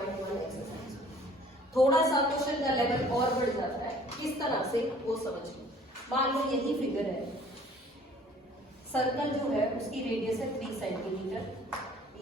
10.1 exercise. थोड़ा सा question का लेवल और बढ़ जाता है, किस तरह से वो समझ लो। मान लो यही फिगर है, सर्कल जो है उसकी रेडियस है 3 सेंटीमीटर,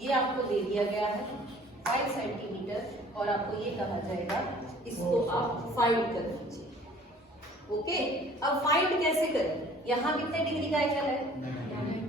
ये आपको दे दिया गया है 5 सेंटीमीटर और आपको ये कहा जाएगा इसको आप फाइंड कर लीजिए। ओके, अब फाइंड कैसे करें? यहाँ कितने डिग्री का एंगल है?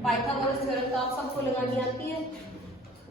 पाइथागोरस थ्योरम तो आप सबको लगानी आती है।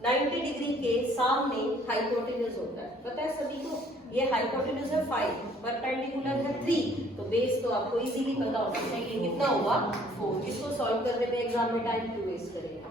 90 डिग्री के सामने हाइपोटेन्यूज होता है, पता है सभी को। ये हाइपोटेन्यूज है 5, परपेंडिकुलर है 3, तो बेस तो आपको इजीली पता होना चाहिए कितना होगा 4। इसको सॉल्व करने में एग्जाम में टाइम क्यों वेस्ट करेगा,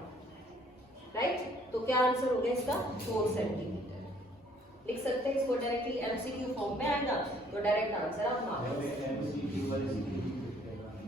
राइट? तो क्या आंसर हो गया इसका? 4 सेंटीमीटर। लिख सकते हैं इसको डायरेक्टली, एमसीक्यू फॉर्म में आएगा तो डायरेक्ट आंसर आप मार लो।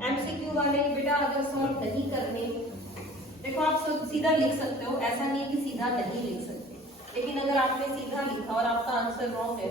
एमसीक्यू वाले बेटा अगर सॉल्व नहीं करने, देखो आप सीधा लिख सकते हो, ऐसा नहीं है कि सीधा नहीं लिख सकते, लेकिन अगर आपने सीधा लिखा और आपका आंसर रॉन्ग है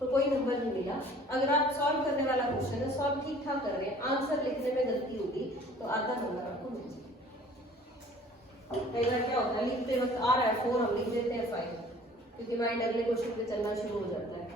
तो कोई नंबर नहीं मिला। अगर आप सॉल्व करने वाला क्वेश्चन है, सॉल्व ठीक ठाक कर रहे हैं, आंसर लिखने में गलती होगी तो आधा नंबर आपको मिल जाएगा। कई बार क्या होता है, लिखते वक्त आ रहा है 4, हम लिख देते हैं 5, क्योंकि माइंड अगले क्वेश्चन पे चलना शुरू हो जाता है,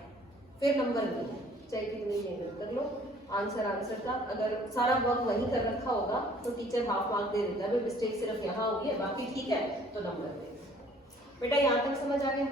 फिर नंबर नहीं, चाहे कितनी मेहनत कर लो। आंसर का अगर सारा वर्क वही कर रखा होगा तो टीचर हाफ मार्क दे देता है, मिस्टेक सिर्फ यहाँ होगी है, बाकी ठीक है तो नंबर दे। बेटा यहाँ तक समझ आ गया?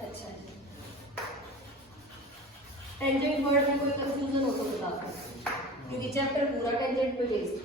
अच्छा, टेंजेंट वर्ड में कोई कंफ्यूजन हो तो बता दो, क्योंकि चैप्टर पूरा टेंजेंट पे बेस्ड।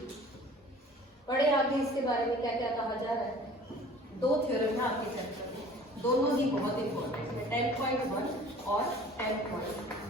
पढ़े आगे इसके बारे में क्या क्या कहा जा रहा है। 2 थ्योरम है आपके चैप्टर में, दोनों ही बहुत इंपॉर्टेंट है, 10.1 और 10.2।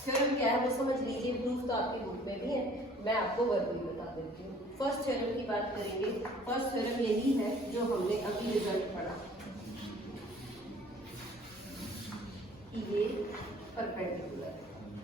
थ्योरम क्या है वो समझ लीजिए, प्रूफ तो आपकी बुक में भी है, मैं आपको वर्बली बता देती हूँ। फर्स्ट थ्योरम की बात करेंगे। फर्स्ट थ्योरम यही है जो हमने अभी रिजल्ट पढ़ा, ये परपेंडिकुलर।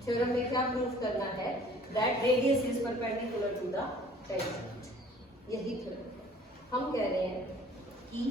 थ्योरम में क्या प्रूफ करना है? That radius is perpendicular to the tangent. यही थ्योरम हम कह रहे हैं कि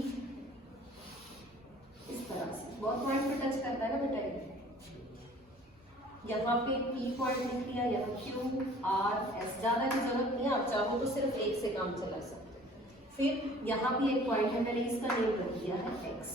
इस तरह से बहुत पॉइंट पे टच करता है ना बेटा। यहाँ पे P पॉइंट लिख लिया, यहाँ Q R S, ज्यादा की जरूरत नहीं है, आप चाहो तो सिर्फ एक से काम चला सकते हैं। फिर यहाँ भी एक पॉइंट है, मैंने इसका नेम रख दिया है X।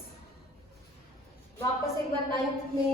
वापस एक बार 9th में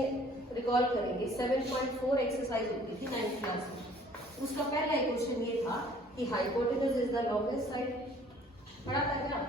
रिकॉल करेंगे, 7.4 एक्सरसाइज होती थी 9th क्लास में। उसका पहला क्वेश्चन ये था कि hypotenuse is the longest side. पढ़ा था क्या?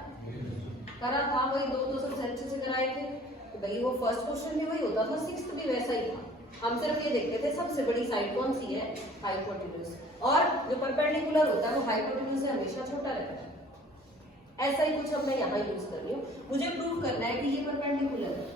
करा था, वही 2 तो सबसे अच्छे से कराए थे। तो भाई वो फर्स्ट क्वेश्चन भी वही होता था, 6th भी वैसा ही था। हम सिर्फ ये देखते थे सबसे बड़ी साइड कौन सी है, हाइपोटेन्यूज, और जो परपेंडिकुलर होता है वो हाइपोटेन्यूज से हमेशा छोटा रहता है। ऐसा ही कुछ अब मैं यहाँ यूज कर रही हूँ, मुझे प्रूव करना है कि ये परपेंडिकुलर है,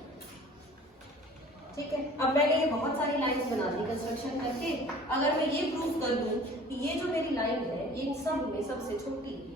ठीक है। अब मैंने ये बहुत सारी लाइंस बना दी कंस्ट्रक्शन करके। अगर मैं ये प्रूव कर दूं कि ये जो मेरी लाइन है ये इन सब में सबसे छोटी है,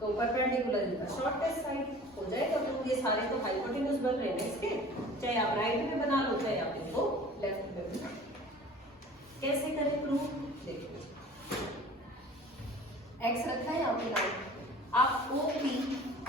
तो perpendicular is the shortest side हो जाएगा। तो ये सारे तो हाइपोटेन्यूज बन रहे हैं इसके, चाहे आप राइट में बना लो चाहे आप इनको लेफ्ट में बना लो। कैसे करें प्रूफ? देखो एक्स रखा है यहाँ पे लाइन, आप OP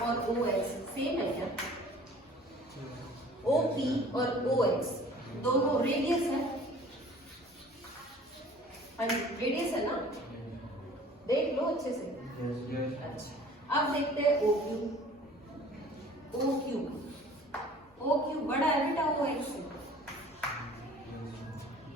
और OX सेम है क्या? OP और OX दोनों रेडियस है, रेडियस है ना, देख लो अच्छे से। अच्छा, अब देखते हैं OQ बड़ा है बेटा OX से,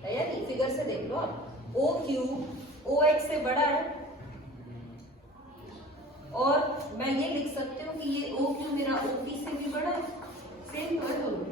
है या नहीं? फिगर से देख लो आप, OQ OX से बड़ा है, और मैं ये लिख सकती हूँ कि ये OQ मेरा OP से भी बड़ा है, सेम तो है दोनों,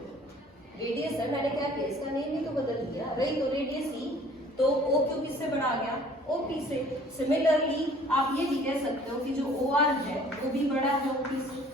रेडियस है। मैंने क्या किया, इसका नेम ही तो बदल दिया, रही तो रेडियस ही, तो OQ किससे बड़ा आ गया? OP से। सिमिलरली आप ये भी कह सकते हो कि जो OR है वो भी बड़ा है OP से,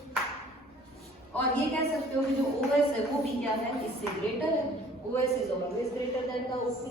और ये कह सकते हो कि जो OS है वो भी क्या है, इससे ग्रेटर है। OS is always greater than the OP।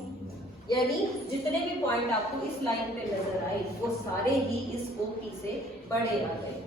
यानी जितने भी पॉइंट आपको इस लाइन पे नजर आए वो सारे ही इस OP से बड़े आ गए,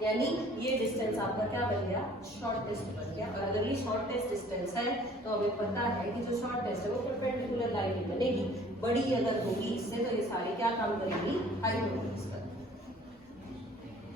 यानी ये डिस्टेंस आपका क्या बन गया? शॉर्टेस्ट बन गया। और अगर ये शॉर्टेस्ट डिस्टेंस है तो हमें पता है कि जो शॉर्टेस्ट है वो परपेंडिकुलर लाइन ही बनेगी। बड़ी अगर होगी इससे तो ये सारी क्या काम करेगी? हाइपोटेन्यूज पर।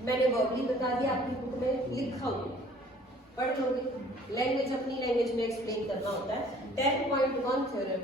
मैंने वर्बली बता दिया, आपकी बुक में लिखा हुआ, पढ़ लोगे। लैंग्वेज अपनी लैंग्वेज में एक्सप्लेन करना होता है। 10.1 थ्योरम,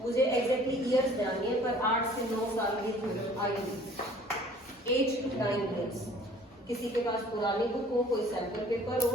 मुझे एग्जैक्टली ईयर्स जाननी है, पर 8 से 9 साल की थ्योरम आएगी, 8 to 9 years। किसी के पास पुरानी बुक हो, कोई सैंपल पेपर हो,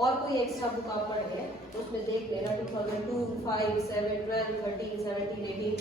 और कोई एक्स्ट्रा बुक आप पढ़ रहे हैं तो उसमें देख लेना 2002, 5, 7, 12, 13, 17, 18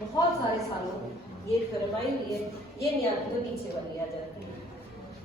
बहुत सारे सालों में ये थ्योरम आई हुई है। ये नहीं आती तो नीचे वाली आ जाती है।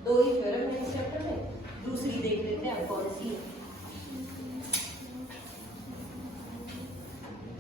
दो ही थ्योरम है इस चैप्टर में, दूसरी देख लेते हैं कौन सी है।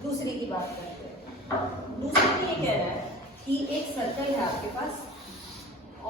दूसरी की बात करते हैं। दूसरी में ये कह रहा है कि एक सर्कल है आपके पास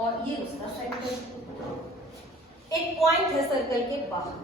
और ये उसका सेंटर, एक पॉइंट है सर्कल के बाहर,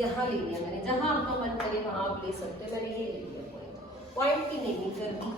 यहाँ ले लिया मैंने, जहां आपका मन करे वहां आप ले सकते हैं। मैंने ये ले लिया पॉइंट, पॉइंट की नहीं कर दी,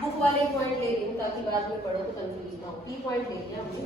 बुक वाले पॉइंट ले रही हूँ ताकि बाद में पढ़ो तो कंफ्यूज ना हो। पी पॉइंट ले लिया हमने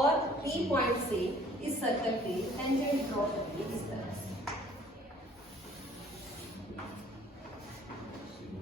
और पी पॉइंट से इस सर्कल पे टेंजेंट ड्रॉ करिए इस तरह से।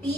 पी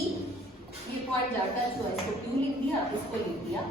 ये पॉइंट जाता है तो इसको क्यू लिख दिया, इसको लिख दिया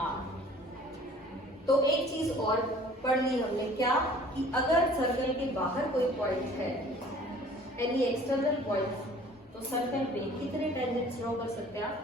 आर। तो एक चीज और पढ़ ली हमने, क्या कि अगर सर्कल के बाहर कोई पॉइंट है, एनी एक्सटर्नल पॉइंट, तो सर्कल पे कितने टेंजेंट्स ड्रॉ कर सकते हैं आप?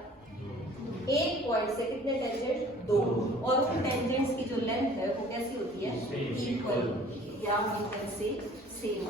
एक पॉइंट से कितने टेंजेंट? 2। और उन टेंजेंट्स की जो लेंथ है वो कैसी होती है? इक्वल होती है, या हम से सेम।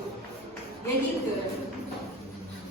यही थ्योरम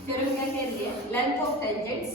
क्या कह रही है? Length of tangents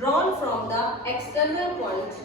drawn from the external point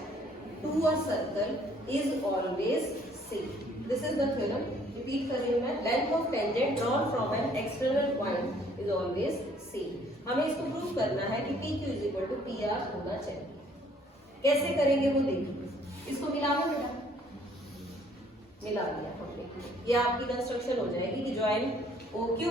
to a circle is always same. This is the theorem. Repeat कर रही हूँ मैं, length of tangent drawn from an external point is always same. हमें इसको प्रूव करना है कि PQ is equal to PR होना चाहिए। कैसे करेंगे वो देखिए। इसको मिला लो बेटा, मिला लिया हमने, ये आपकी कंस्ट्रक्शन हो जाएगी कि ज्वाइन OQ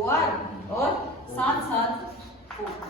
OR और साथ साथ OQ।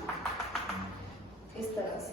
इस तरह से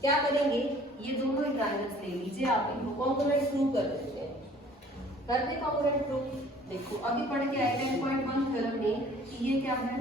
क्या करेंगे, ये दोनों ट्रायंगल्स ले लीजिए, आप इनको कॉन्ग्रुएंट प्रूव कर देते हैं। करते कॉन्ग्रुएंट प्रूव। देखो अभी पढ़ के आए 10.1 थ्योरम में कि ये क्या है?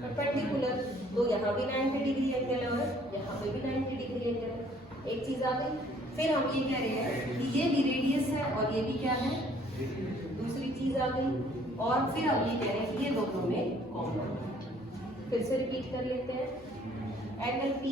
परपेंडिकुलर, तो यहाँ भी 90 डिग्री एंगल है और यहाँ पे भी 90 डिग्री एंगल है। एक चीज आ गई। फिर हम ये कह रहे हैं कि ये भी रेडियस है और ये भी क्या है? दूसरी चीज आ गई। और फिर हम ये कह रहे हैं कि ये दोनों में कॉमन। फिर से रिपीट कर लेते हैं। Angle P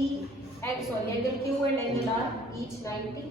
angle Q and angle R each 90,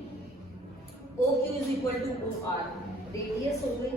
OQ is equal to OR radius हो गई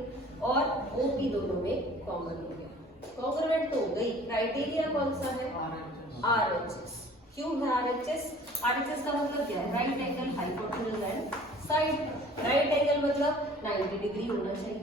और OP दोनों में कॉमन हो गया। कॉन्ग्रुएंट तो हो गई। क्राइटेरिया कौन सा है? RHS। क्यों है RHS? RHS का मतलब क्या है? Right angle hypotenuse and side. Right angle मतलब 90 डिग्री होना चाहिए,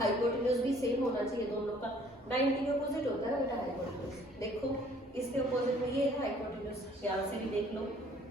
हाइपोटेन्यूज भी सेम होना चाहिए दोनों का। 90 के अपोजिट होता है बेटा हाइपोटेन्यूज। देखो इसके अपोजिट में ये है हाइपोटेन्यूज, ध्यान से भी देख लो,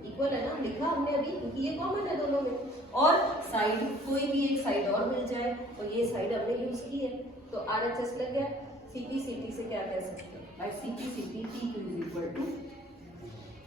इक्वल है ना, लिखा हमने अभी क्योंकि ये कॉमन है दोनों में। और साइड कोई भी एक साइड और मिल जाए तो ये साइड हमने यूज की है, तो RHS लग गया। CP/CT से क्या कह सकते हैं? By CP/CT PQ is equal to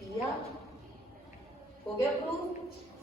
PR। हो गया प्रूफ।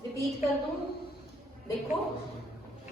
रिपीट कर दूं, देखो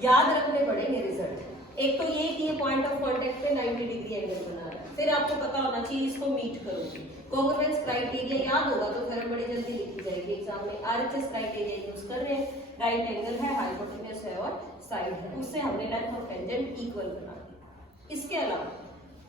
याद रखने पड़ेंगे रिजल्ट। एक तो ये कि ये पॉइंट ऑफ कांटेक्ट पे 90 डिग्री एंगल बना रहा है, फिर आपको पता होना चाहिए इसको मीट करोगे। कॉन्ग्रुएंस क्राइटेरिया याद होगा तो फिर बड़ी जल्दी लिखी जाएगी एग्जाम में। RHS क्राइटेरिया यूज कर रहे हैं, राइट एंगल है, हाइपोटेन्यूज है और साइड है, उससे हमने लेंथ ऑफ टेंजेंट इक्वल बना दी। इसके अलावा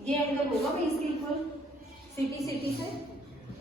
ये एंगल होगा भी इसके इक्वल CP/CT से,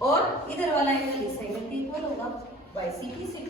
और इधर वाला एंगल इस एंगल के इक्वल होगा बाय CP/CT।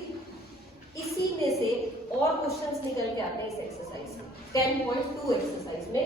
इसी में से और क्वेश्चंस निकल के आते हैं इस एक्सरसाइज में। 10.2 एक्सरसाइज में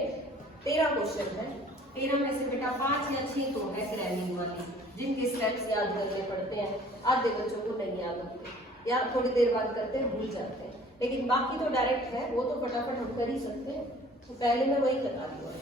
13 क्वेश्चन है। 13 में से बेटा 5 या 6 तो है क्रैमिंग वाली, जिनके स्टेप्स याद करने पड़ते हैं। आधे बच्चों को नहीं याद होते या थोड़ी देर बाद करते हैं भूल जाते हैं, लेकिन बाकी तो डायरेक्ट है, वो तो फटाफट हम कर ही सकते हैं। तो पहले मैं वही बता दूँ।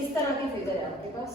इस तरह के फिगर है आपके पास,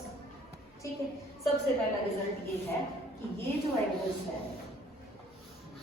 ठीक है। सबसे पहला रिजल्ट ये है कि ये जो एंगल्स है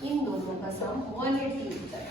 इन दोनों का सम 180 होता है।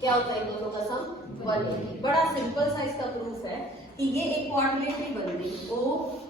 क्या होता है इन दोनों का सम? 180। बड़ा सिंपल सा इसका प्रूफ है कि ये एक क्वाड्रिलेटरल बन गई, OQTR।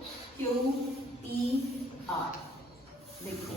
देखिए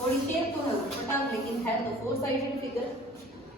थोड़ी शेप तो है पता, लेकिन है तो 4 साइडेड फिगर।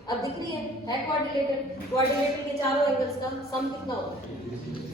अब दिख रही है क्वाड्रिलेटरल। क्वाड्रिलेटरल के चारों एंगल्स का सम कितना होता है?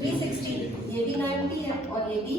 360। ये भी 90 है और ये भी,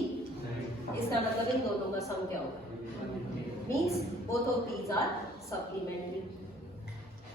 इसका मतलब इन दोनों का सम क्या होगा? Means both of these are supplementary.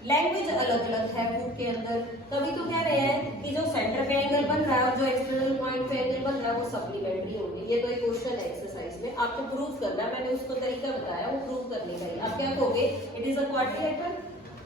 Language अलग अलग है बुक के अंदर, तभी तो कह रहे हैं कि जो सेंटर पे एंगल बन रहा है और जो एक्सटर्नल पॉइंट पे एंगल बन रहा है वो सप्लीमेंट्री होंगे। ये तो एक क्वेश्चन है एक्सरसाइज में, आपको प्रूव करना है। मैंने उसको तरीका बताया, वो प्रूव करने का ही। आप क्या कहोगे? It is a quadrilateral.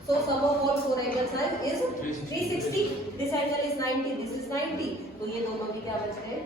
So sum of all four angles is 360. This angle is 90. This is 90. तो ये दोनों भी क्या बच रहे?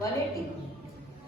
180.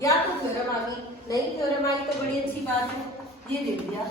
या तो थ्योरम आ गई, नहीं थ्योरम आई तो बड़ी अच्छी बात है, ये दे दिया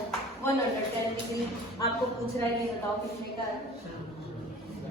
110 डिग्री। आपको पूछ रहा है ये बताओ कितने का है,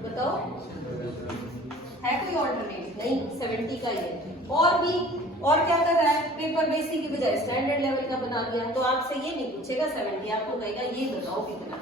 बताओ है कोई ऑल्टरनेट? नहीं, 70 का ही है। और भी और क्या कर रहा है, पेपर बेसिक की बजाय स्टैंडर्ड लेवल का बना दिया। तो आपसे ये नहीं पूछेगा 70, आपको कहेगा ये बताओ कितना।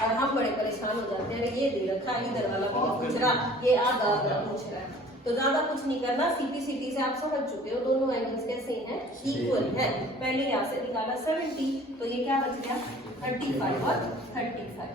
और हम बड़े परेशान हो जाते हैं, ये दे रखा है, इधर वाला भी पूछ रहा, ये आधा पूछ रहा है। तो ज्यादा कुछ नहीं करना, सीपीसीटी से आप समझ चुके हो दोनों एंगल्स कैसे हैं, इक्वल है। पहले यहाँ से निकाला 70, तो ये क्या बच गया 35 और 35।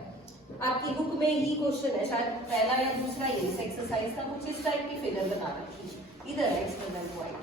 आपकी बुक में ही क्वेश्चन है, शायद पहला या दूसरा ये इस एक्सरसाइज का, कुछ इस टाइप की फिगर बना रखी है, इधर है एक्सटर्नल पॉइंट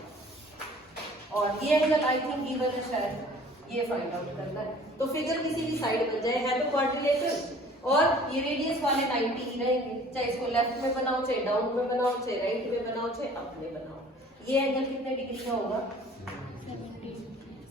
और ये एंगल आई थिंक गिवन है, शायद ये फाइंड आउट करना है। तो फिगर किसी भी साइड बन जाए, है तो क्वाड्रिलेटरल, और ये रेडियस वाले 90 ही रहेंगे, चाहे इसको लेफ्ट में बनाओ, चाहे डाउन में बनाओ, चाहे राइट में बनाओ, चाहे अप में बनाओ। ये एंगल कितने डिग्री का होगा?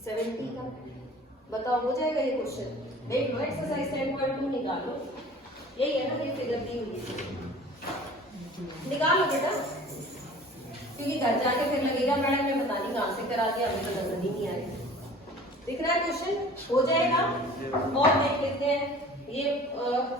70 का। बताओ हो जाएगा ये क्वेश्चन? देख लो एक्सरसाइज 10.2 निकालो, यही है ना, ये फिगर दी हुई है, निकालो बेटा, क्योंकि घर जाके फिर लगेगा मैडम ने पता नहीं कहां से करा दिया, हमें तो नजर ही नहीं आए। दिख रहा है क्वेश्चन? हो जाएगा। और देख लेते हैं, ये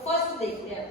फर्स्ट देखते हैं।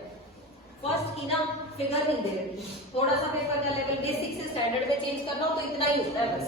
फर्स्ट की ना फिगर नहीं दे रही, थोड़ा सा पेपर का लेवल बेसिक से स्टैंडर्ड में चेंज करना हो तो इतना ही होता है बस।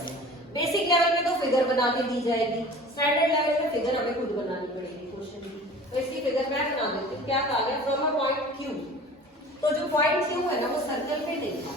बेसिक लेवल में तो फिगर बना के दी जाएगी, स्टैंडर्ड लेवल में फिगर हमें खुद बनानी पड़ेगी क्वेश्चन की। तो इसकी फिगर मैं बना देती हूँ। क्या कहा गया? From a point Q। तो जो पॉइंट Q है ना वो सर्कल पे देखा,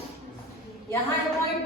यहाँ है पॉइंट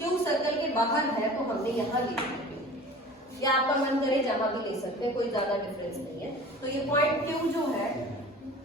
Q सर्कल के बाहर है, तो हमने यहाँ ले लिया, या आपका मन करे जहां भी ले सकते हैं, कोई ज्यादा डिफरेंस नहीं है। तो ये पॉइंट Q जो है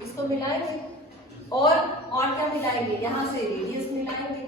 इसको मिलाएंगे और क्या मिलाएंगे, यहाँ से रेडियस मिलाएंगे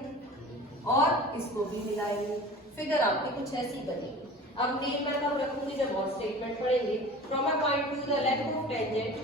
और इसको भी मिलाएंगे, फिगर आपकी कुछ ऐसी बनेगी। अब नेम मैं कब रखूंगी? जब और स्टेटमेंट पढ़ेंगे। From a point to the length of tangent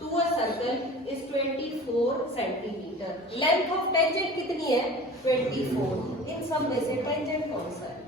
to a circle is 24 centimetre. Length of tangent कितनी है? 24। इन सब में से टेंजेंट कौन सा है?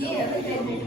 ये है टेंजेंट।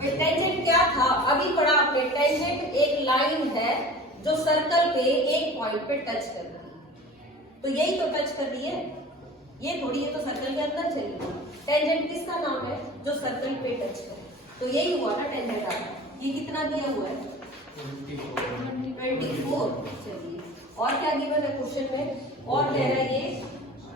टेंजेंट क्या था? अभी पढ़ा आपने, टेंजेंट एक लाइन है जो सर्कल पे एक पॉइंट पे टच कर रही है। तो यही तो टच कर रही है, ये थोड़ी, ये तो सर्कल के अंदर चली गई। टेंजेंट किसका नाम है? जो सर्कल पे टच करे, तो यही हुआ ना टेंजेंट आपका। ये कितना दिया हुआ है? 24। चलिए और क्या गिवन है क्वेश्चन में? और कह रहा है ये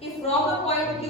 कि from a point Q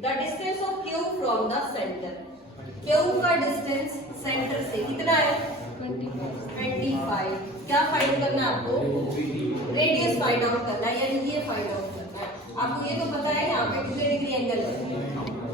the distance of Q from the centre. Q का डिस्टेंस सेंटर से कितना है? 25। क्या फाइंड करना है आपको? रेडियस फाइंड आउट करना है, यानी ये फाइंड आउट करना है। आपको ये तो पता है यहाँ पे कितने डिग्री एंगल है?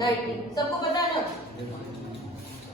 90। सबको पता है ना?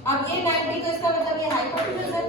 अब ये 90 तो इसका मतलब ये हाइपोटेन्यूज है,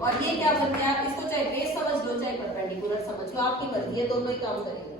और ये क्या बन गया? इसको चाहे बेस समझ लो चाहे परपेंडिकुलर समझ लो, आपकी मर्जी है, दोनों ही काम करेंगे।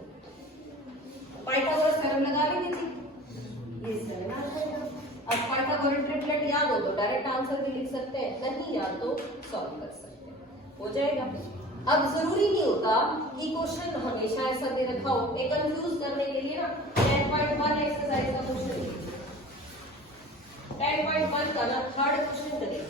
पाइथागोरस थ्योरम लगा लेंगे जी, ये इस तरह ना आएगा। अब पाइथागोरस ट्रिपलेट याद हो तो डायरेक्ट आंसर भी लिख सकते हैं, नहीं याद तो सॉल्व कर सकते हैं, हो जाएगा। अब जरूरी नहीं होता कि क्वेश्चन हमेशा ऐसा दे रखा हो, एक कंफ्यूज करने के लिए ना 10.1 एक्सरसाइज का क्वेश्चन 10.1 का ना थर्ड क्वेश्चन करेंगे।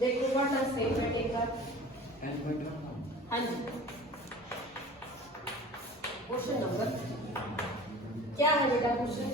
देखो व्हाट आर स्टेटमेंट एक बार। हाँ जी, क्वेश्चन नंबर क्या है बेटा? क्वेश्चन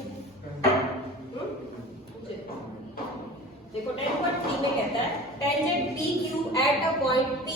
देखो 10.3 में कहता है tangent PQ at a point P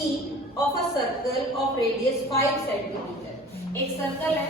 of a circle of radius 5 centimetre. एक सर्कल है,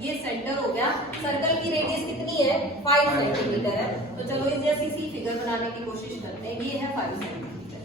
ये सेंटर हो गया, सर्कल की रेडियस कितनी है? 5 सेंटीमीटर है। तो चलो इस जैसी सी फिगर बनाने की कोशिश करते हैं। ये है 5 सेंटीमीटर।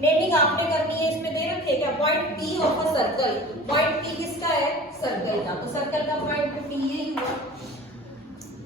नेमिंग आपने करनी है, इसमें दे रखे क्या? Point P of a circle. Point P किसका है? सर्कल का। तो सर्कल का पॉइंट P ये हुआ,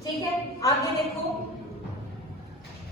ठीक है। आगे देखो,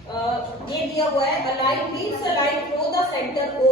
ये दिया हुआ है a line leaves a line through the center O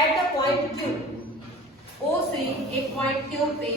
at a point Q। O से एक पॉइंट Q पे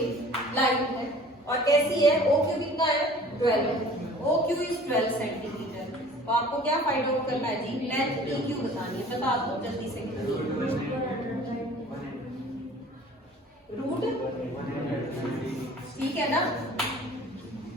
लाइन है और कैसी है? OQ कितना है? 12। OQ is 12 centimetre. तो आपको क्या फाइंड आउट करना है जी? लेंथ PQ बतानी है, बता दो जल्दी से। रूट, ठीक है ना?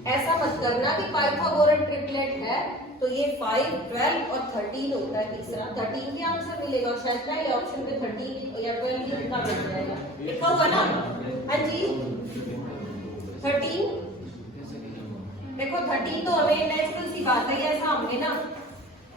ऐसा मत करना कि पाइथागोरस ट्रिपलेट है तो ये 5, 12 और 13 होता है तीसरा। 13 के आंसर मिलेगा और शायद पहले ऑप्शन में 13 या 12 ही लिखा मिल जाएगा, लिखा हुआ ना। हाँ जी 13 देखो 13 तो हमें नेचुरल सिखाता है, ऐसा हमने ना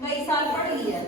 कई साल पढ़ लिया है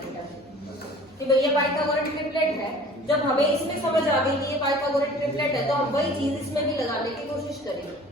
कि भैया पाइथागोरस ट्रिपलेट है। जब हमें इसमें समझ आ गई कि ये पाइथागोरस ट्रिपलेट है तो हम वही चीज इसमें भी लगाने की कोशिश करेंगे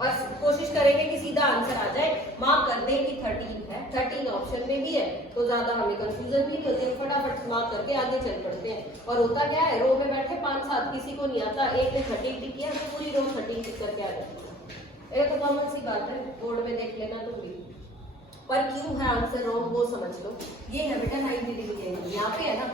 और कोशिश करेंगे कि सीधा आंसर आ जाए। मार्क कर दें कि 13 है, 13 ऑप्शन में भी है तो ज्यादा हमें कंफ्यूजन भी नहीं होती है, फटाफट मार्क करके आगे चल पड़ते हैं। और होता क्या है, रो में बैठे 5-7 किसी को नहीं आता, एक ने 13 टिक किया तो पूरी रो 13 टिक करके आ जाती है। ये तो कॉमन सी बात है, बोर्ड में देख लेना तुम भी। पर क्यों है आंसर रॉन्ग वो समझ लो। ये है बेटा 90 डिग्री एंगल, यहाँ पे है ना,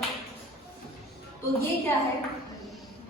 तो ये क्या है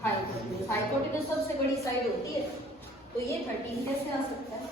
हाइपोटेन्यूज। हाइपोटेन्यूज सबसे बड़ी साइड होती है, तो ये 13 कैसे आ सकता है,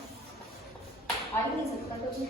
आ ही नहीं सकता कभी।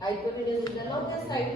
Hypotenuse is the longest side,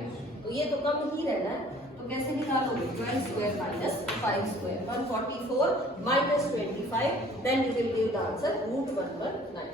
तो ये तो कम ही रहना है, तो कैसे निकालोगे 12 square minus 5 square 144 minus 25, then you will give the answer √119।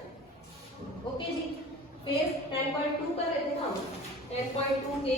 Okay जी। फिर 10.2 कर रहे थे ना हम, 10.2 के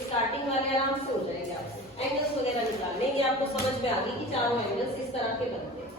स्टार्टिंग वाले आराम से हो जाएंगे आपसे। एंगल्स वगैरह निकालने ये आपको समझ में आ गई कि चारों एंगल्स इस तरह के बनते हैं।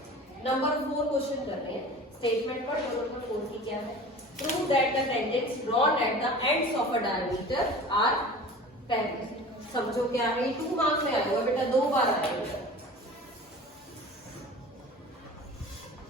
नंबर 4 क्वेश्चन कर रहे हैं, स्टेटमेंट पर नंबर 4 की क्या है, prove that the tangents drawn at the ends of a diameter are parallel. समझो क्या है, ये 2 मार्क्स में आएगा बेटा, 2 बार आएगा।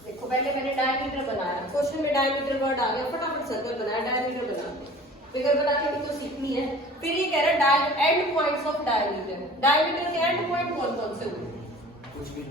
देखो पहले मैंने डायमीटर बनाया, क्वेश्चन में डायमीटर वर्ड आ गया, फटाफट सर्कल बनाया, डायमीटर बना के फिगर बनाने की तो सीखनी है। फिर ये कह रहा है and points of diameter, diameter के एंड पॉइंट कौन कौन से हुए,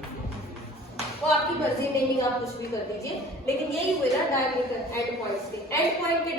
वो आपकी मर्जी, नहीं आप कुछ भी कर दीजिए, लेकिन यही हुए ना डायमीटर एंड पॉइंट्स के। एंड पॉइंट के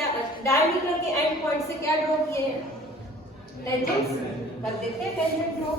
डायमीटर के एंड पॉइंट से क्या ड्रॉ किए हैं, टेंजेंट्स कर देते हैं, टेंजेंट ड्रॉ।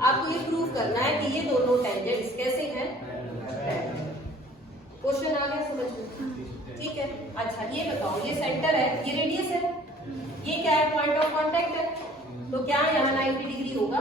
आपको ये प्रूव करना है कि ये दोनों टेंजेंट्स कैसे हैं, क्वेश्चन आ गया समझ में, ठीक है। अच्छा ये बताओ, ये सेंटर है, ये रेडियस है, ये क्या है, पॉइंट ऑफ कांटेक्ट है, तो क्या यहाँ 90 डिग्री होगा,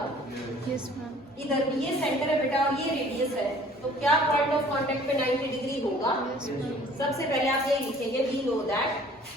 यस मैम। इधर भी ये सेंटर है बेटा और ये रेडियस है, तो क्या पॉइंट ऑफ कांटेक्ट पे 90 डिग्री होगा। सबसे पहले आप ये लिखेंगे, we know that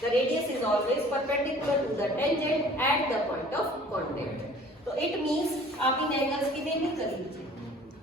the radius is always perpendicular to the tangent at the point of contact. तो इट मींस आप इन एंगल्स की नेमिंग कर लीजिए।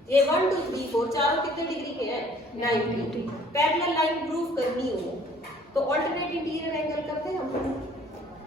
ये 1 2 3 4 चारों कितने डिग्री के हैं, 90। पैरेलल लाइन प्रूव करनी हो तो अल्टरनेट इंटीरियर एंगल करते हैं हम।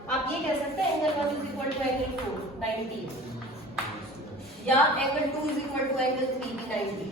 आप ये कह सकते हैं angle 1 is equal to angle 4 90, या angle 2 is equal to angle 3 90।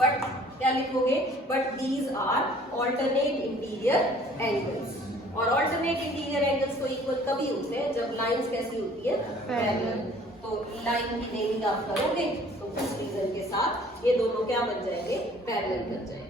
But क्या लिखोगे, but these are alternate interior angles. और अल्टरनेट इंटीरियर एंगल्स को इक्वल कभी होते हैं जब लाइंस कैसी होती है, पैरेलल। तो लाइन की नेमिंग आप करोगे तो उस रीजन के साथ ये दोनों क्या बन जाएंगे, पैरेलल बन जाएंगे।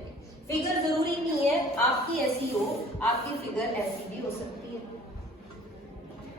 फिगर जरूरी नहीं है आपकी ऐसी हो, आपकी फिगर ऐसी भी हो सकती है।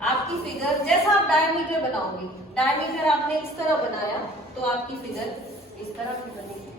आपकी फिगर जैसा आप डायमीटर बनाओगे, डायमीटर आपने इस तरह बनाया तो आपकी फिगर इस तरह की बनेगी,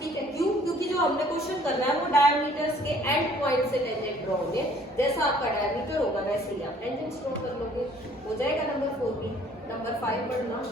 ठीक है। क्यों, क्योंकि जो हमने क्वेश्चन करना है वो डायमीटर्स के एंड पॉइंट से टेंजेंट ड्रॉ होंगे। जैसा आपका डायमीटर होगा वैसे ही आप टेंजेंट ड्रॉ कर लोगे, हो जाएगा नंबर 4 भी। नंबर 5 पढ़ना,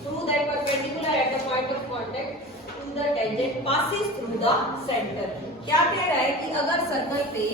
prove that perpendicular at the point of contact to the tangent passes through the center। क्या कह रहा है कि अगर सर्कल पे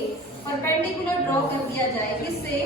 परपेंडिकुलर ड्रॉ कर दिया जाए, किससे,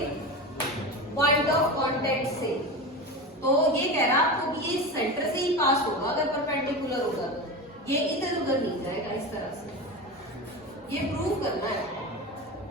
पॉइंट ऑफ कांटेक्ट से, तो ये कह रहा है आपको ये सेंटर से ही पास होगा। अगर परपेंडिकुलर होगा तो ये इधर उधर नहीं जाएगा, इस तरह से। ये प्रूव करना है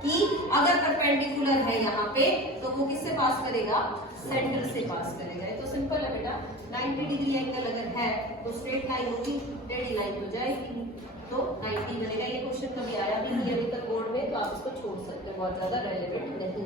कि अगर परपेंडिकुलर है यहाँ पे तो वो किससे पास करेगा, सेंटर से पास करेगा। ये तो सिंपल है बेटा, 90 डिग्री एंगल अगर है तो स्ट्रेट लाइन होगी, टेढ़ी लाइन हो जाएगी, तो 90 बनेगा। ये क्वेश्चन कभी आया भी नहीं अभी तक बोर्ड में, तो आप इसको छोड़ सकते हैं, बहुत ज्यादा रेलेवेंट नहीं।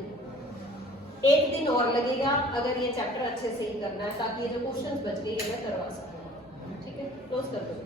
एक दिन और लगेगा अगर ये चैप्टर अच्छे से ही करना है, ताकि ये जो क्वेश्चंस बच गए ये मैं करवा सकूं। ठीक है, क्लोज कर दो।